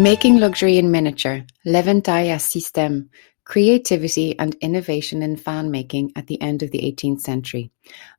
Making Luxury in Miniature, L'éventail à système, Creativity and Innovation in Fan Making at the End of the 18th Century,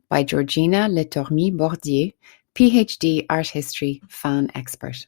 by Georgina Letourmy-Bordier, PhD Art History Fan Expert.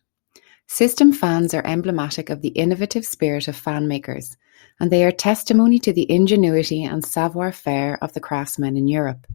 System fans are emblematic of the innovative spirit of fan makers, and they are testimony to the ingenuity and savoir-faire of the craftsmen in Europe.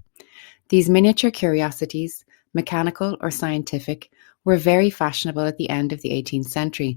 These miniature curiosities, mechanical or scientific, were very fashionable at the end of the 18th century.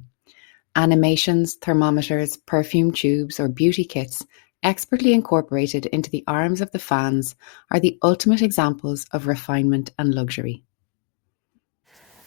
Animations, thermometers, perfume tubes, or beauty kits, expertly incorporated into the arms of the fans, are the ultimate examples of refinement and luxury.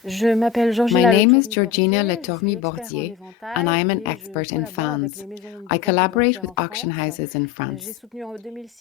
My name is Georgina Letourmy-Bordier, and I am an expert in fans. I collaborate with auction houses in France.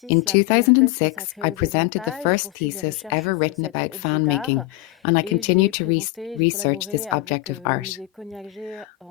In 2006, I presented the first thesis ever written about fan making, and I continue to research this object of art.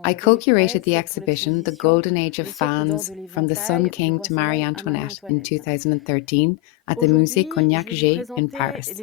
I co-curated the exhibition The Golden Age of Fans, from the Sun King to Marie Antoinette in 2013 at the Musée Cognac-G in Paris.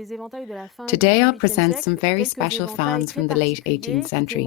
Today I'll present some very special fans from the late 18th century.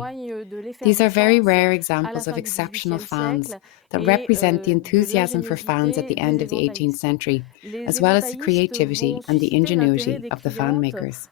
These are very rare examples of exceptional fans that represent the enthusiasm for fans at the end of the 18th century, as well as the creativity and the ingenuity of the fan makers.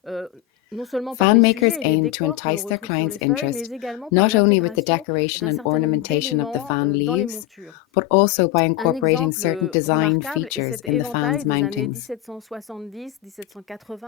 Fan makers aim to entice their clients' interest not only with the decoration and ornamentation of the fan leaves, but also by incorporating certain design features in the fan's mountings.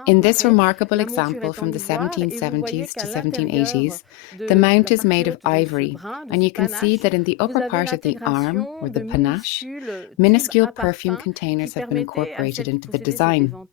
In this remarkable example from the 1770s to 1780s, the mount is made of ivory, and you can see that in the upper part of the arm, or the panache, minuscule perfume containers have been incorporated into the design.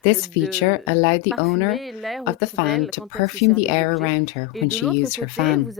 This feature allowed the owner of the fan to perfume the air around her when she used her fan.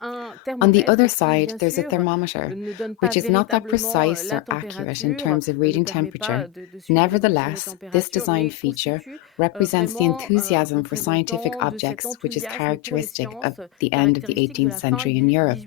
On the other side, there's a thermometer, which is not that precise or accurate in terms of reading temperature. Nevertheless, this design feature represents the enthusiasm for scientific objects, which is characteristic of the end of the 18th century in Europe.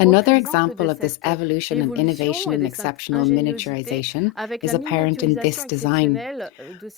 Another example of this evolution and innovation in exceptional miniaturization is apparent in this design.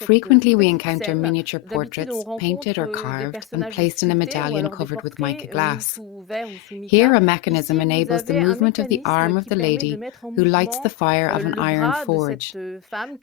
Frequently we encounter miniature portraits painted or carved and placed in a medallion covered with mica glass. Here a mechanism enables the movement of the arm of the lady who lights the fire of an iron forge.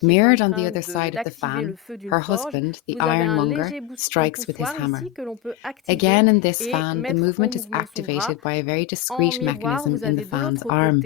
Mirrored on the other side of the fan, her husband, the ironmonger, strikes with his hammer. Again in this fan, the movement is activated by a very discreet mechanism in the fan's arm.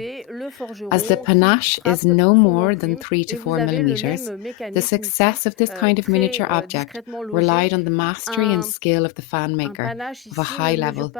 As the panache is no more than 3 to 4 millimeters, the success of this kind of miniature object relied on the mastery and skill of the fan maker, of a high level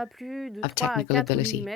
of technical ability.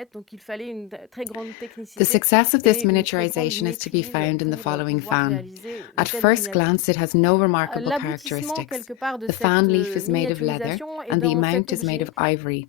The success of this miniaturization is to be found in the following fan. At first glance, it has no remarkable characteristics. The fan leaf is made of leather and the mount is made of ivory.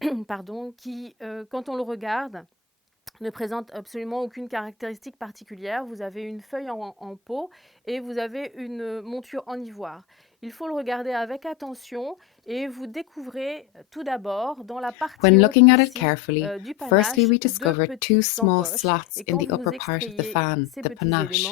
Ne présente absolument aucune caractéristique particulière. Vous avez une feuille en peau et vous avez une monture en ivoire. Il faut le regarder avec attention et vous découvrez tout d'abord dans la partie When looking at it carefully, firstly we discover two small slots in the upper part of the fan, the panache.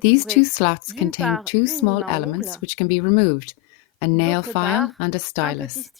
These two slots contain two small elements which can be removed, a nail file and a stylus.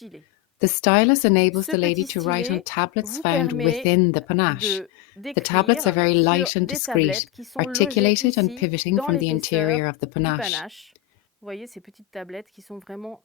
The stylus enables the lady to write on tablets found within the panache. The tablets are very light and discreet, articulated and pivoting from the interior of the panache. Vous voyez ces petites tablettes qui sont vraiment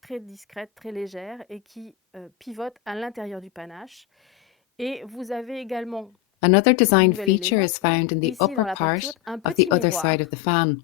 très discrètes, très légères et qui pivotent à l'intérieur du panache. Et vous avez également Another design feature is found in the upper part of the other side of the fan.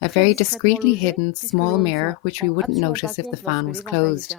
A very discreetly hidden small mirror which we wouldn't notice if the fan was closed.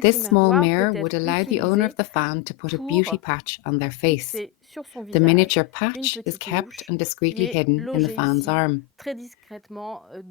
This small mirror would allow the owner of the fan to put a beauty patch on their face. The miniature patch is kept and discreetly hidden in the fan's arm.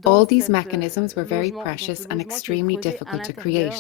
All these mechanisms were very precious and extremely difficult to create.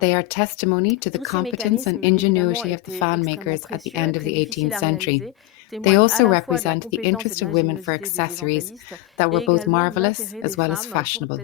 They are testimony to the competence and ingenuity of the fan makers at the end of the 18th century. They also represent the interest of women for accessories that were both marvellous as well as fashionable.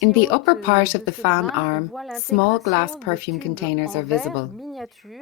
In the upper part of the fan arm, small glass perfume containers are visible.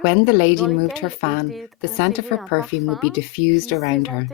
When the lady moved her fan, the scent of her perfume would be diffused around her.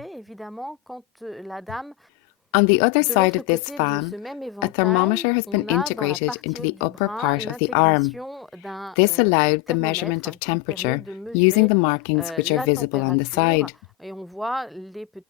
On the other De side l'autre of this côté de fan, ce même a éventail, thermometer has been on a dans la integrated partie into haute the du upper bras part of the arm. l'intégration d'un This allowed the measurement thermomètre of qui permet temperature de using mesurer the markings which are la visible on the température side. et on voit les petits.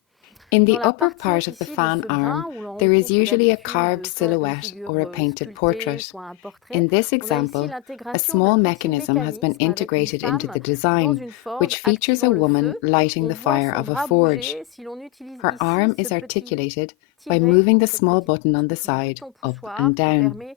In Dans the la upper partie part haute of the ici de ce fan arm, bras où l'on there is rencontre usually a d'habitude carved soit une silhouette figure or a painted sculptée, portrait. soit un portrait, In this on a ici example, a l'intégration small d'un petit mechanism has been mécanisme avec une integrated into femme the dans design, une forge which features a activant le woman feu. lighting On the voit fire son of a bras forge. bouger. Si l'on utilise Her ici arm ce is petit articulated by tiret, moving the ce small petit button on the side, bouton up poussoir and qui down. permet.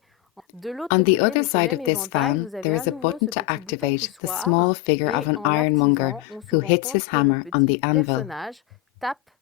De l'autre On the côté other de ce side même of this éventail, fan, vous avez there à is a nouveau button ce to petit bouton activate the poussoir small figure of et an en ironmonger l'activant, on se who rend hits his compte que le hammer on petit the anvil. personnage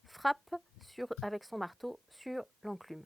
frappe avec son marteau sur l'enclume.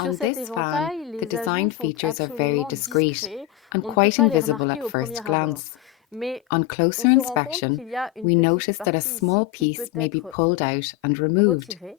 Sur On cet this fan, éventail, the les ajouts design sont features are very absolument discreet discrets. and On ne peut quite pas les invisible remarquer at au first premier abord. glance. Mais On on closer se rend compte inspection, qu'il y a une we petite notice that a partie small ici qui piece peut may be être pulled out and removed. retirée.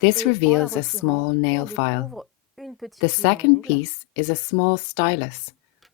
This Et en la reveals a retirant, small on nail file. découvre une The petite ligne second longue. piece is a small stylus,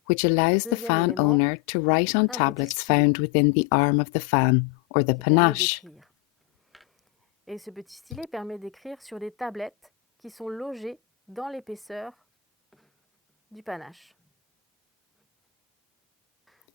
which allows the Deuxième fan élément, owner to write on un petit tablets stylet found within the arm of the fan or the qui permet panache. d'écrire. Et ce petit stylet permet d'écrire sur des tablettes qui sont logées dans l'épaisseur du panache.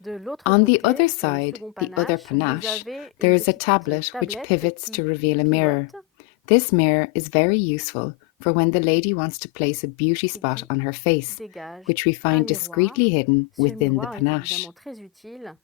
De l'autre On the côté, other sur le side, second the other panache, vous panache, avez there une is a petite tablet which tablette pivots qui to reveal a mirror. pivote This mirror is very useful for when the lady wants to place a beauty et spot qui on her face, dégage which we un find miroir. discreetly hidden Ce within the miroir est panache. évidemment très utile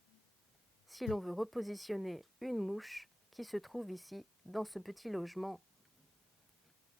si l'on veut repositionner une mouche qui se trouve ici dans ce petit logement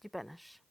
du panache.